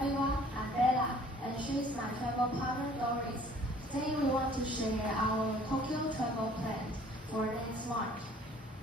everyone, I'm Bella, and she's my travel partner Doris. Today we want to share our Tokyo travel plan for next March.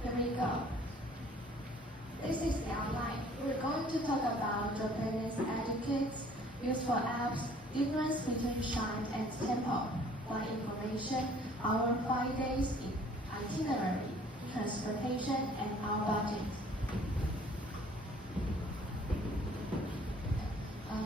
Here we go. This is the outline. We're going to talk about Japanese etiquette, useful apps, difference between shrine and temple, flight information, our 5 days itinerary, transportation, and our budget.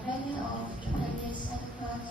Many of Japanese etiquette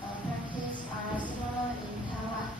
practices are similar in Taiwan.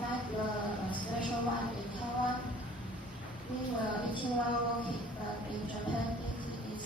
Like the special one in Taiwan, we will eating while walking, but in Japan it is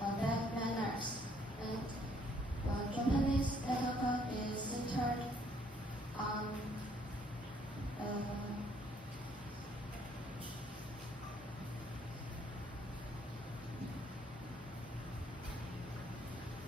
bad manners. And Japanese etiquette is centered on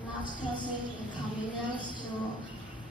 not causing inconvenience to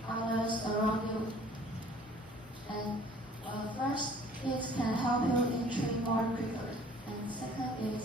others around you. And first, it can help you entry more quickly. And second is,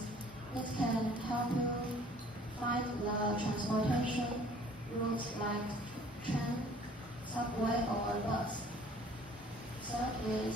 it can help you find the transportation routes like train, subway, or bus. Third is,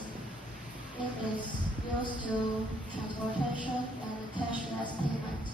it is used to transportation and cashless payment.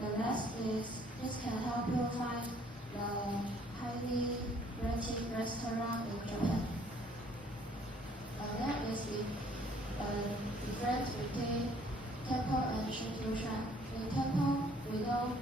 The last is, it can help you find the highly rated restaurant in Japan. There is the difference between temple and Shinto-shrine. In temple, we don't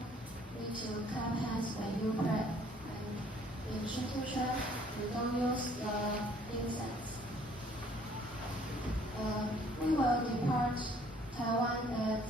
need to clap hands when you pray. And in Shinto-shrine, we don't use the incense. We will depart Taiwan at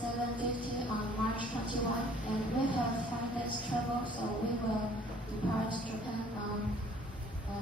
7:50 on March 21, and we have 5 days travel, so we will depart Japan on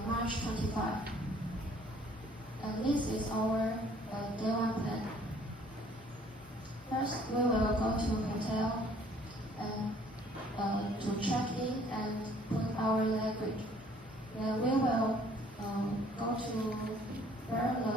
March 25. And this is our day one plan. First, we will go to hotel and to check in and put our luggage. Then we will go to wear the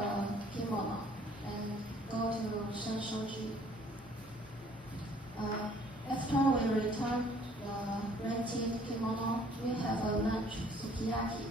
kimono and go to Shenshoji. After we return the rented kimono, we have a lunch, sukiyaki,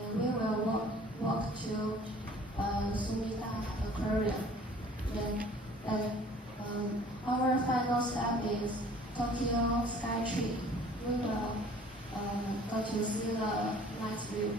and we will walk to Sumida Aquarium. Then our final step is Tokyo Skytree. We will go to see the night view.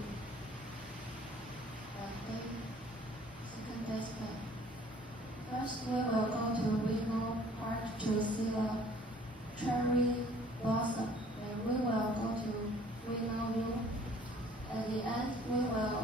Second best plan. First, we will go to Ueno Park to see the cherry blossom. Then we will go to Ueno View. At the end, we will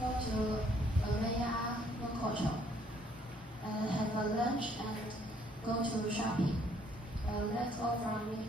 go to Omeya local shop and have a lunch and go to shopping. That's all from me.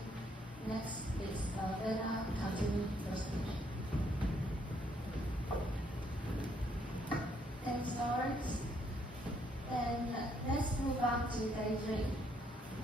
Next is Bella continue your speech. Thanks, Lawrence. Then let's move on to day 3.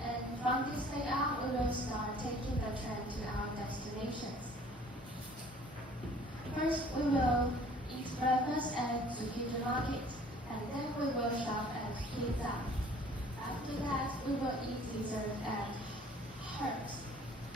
And from this day on, we will start taking the train to our destinations. First, we will eat breakfast at Tsukiji Market, and then we will shop at Pizza. After that, we will eat dessert at Herbs.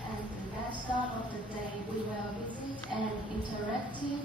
And the last stop of the day, we will visit an interactive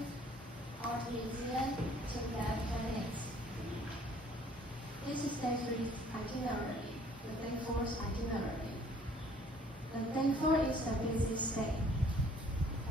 art museum to get minutes. This is day 3's itinerary, the day 4's itinerary. The day 4 is the busiest day.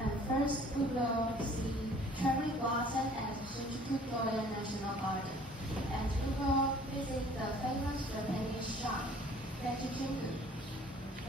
And first, we will see cherry blossom at Shinjuku-Goya National Garden. And we will visit the famous Japanese shrine, Daijingu.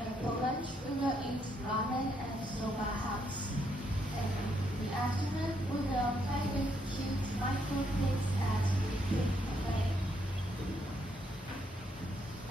And for lunch, we will eat ramen at Soba House. And in the afternoon, we will play with cute micro pigs at Big Cafe.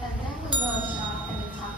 And then we will shop at the top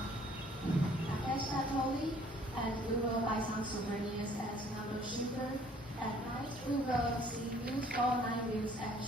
Takeshita Tori, and we will buy some souvenirs at Number Sugar. At night, we will see beautiful night views at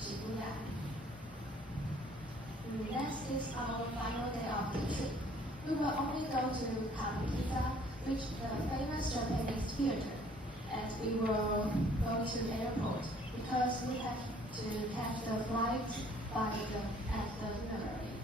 Shibuya. Next is our final day of the trip. We will only go to Kabukiza, which is the famous Japanese theater, and we will go to the airport because we have to catch the flight at the itinerary.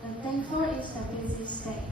The day 24 is the busiest day.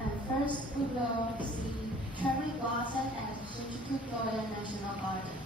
And first, we will see cherry blossom at Shinjuku Florida National Garden.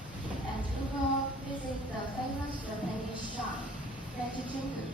And we will visit the famous Japanese shrine, Retsujingu.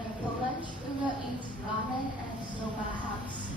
And for lunch, we will eat ramen at Soba House.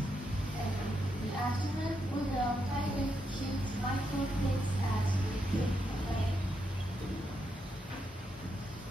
And in the afternoon, we will play with cute micro kids at Big Play.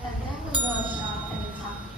And then we will shop and talk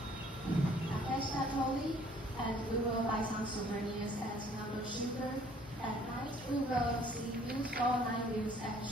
at Holy, and we will buy some souvenirs at Number Sugar. At night, we will see beautiful night views at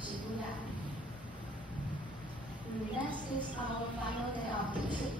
Shibuya. Next is our final day of the trip.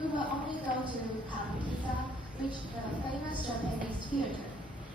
We will only go to Kabukiza, which is the famous Japanese theater,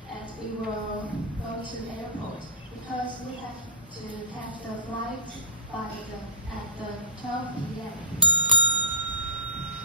and we will go to the airport because we have to catch the flight at the 12 p.m.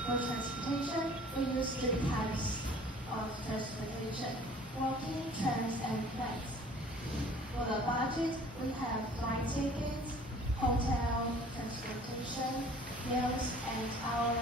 For transportation, we use three types of transportation: walking, trains, and flights. For the budget, we have flight tickets, hotel, transportation, meals, and our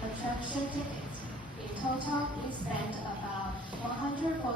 attraction tickets. In total, we spent about 143,000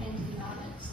NT dollars.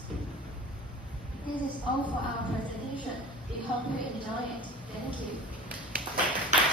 This is all for our presentation. We hope you enjoy it. Thank you.